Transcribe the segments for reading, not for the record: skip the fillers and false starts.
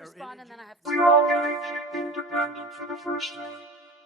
respond, and then I have We to. are energy independent for the first time.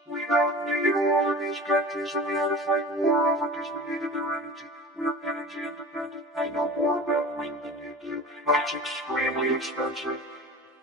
We don't need all of these countries that we had to fight war over because we needed their energy. We're energy independent. I know more about wind than you do. It's extremely expensive.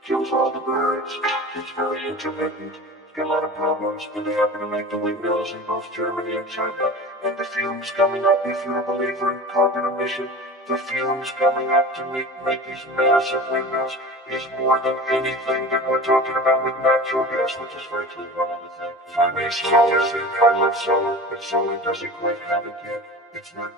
Kills all the birds. It's very intermittent. It's got a lot of problems, but they happen to make the windmills in both Germany and China. And the fumes coming up, if you're a believer in carbon emission, the fumes coming up to make these massive windmills is more than anything that we're talking about with natural gas, which is very clean. One other thing. If I may solar thing, I love solar, but solar doesn't quite have it yet. It's not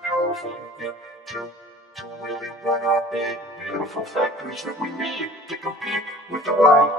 powerful yet to really run our big, beautiful factories that we need to compete with the world.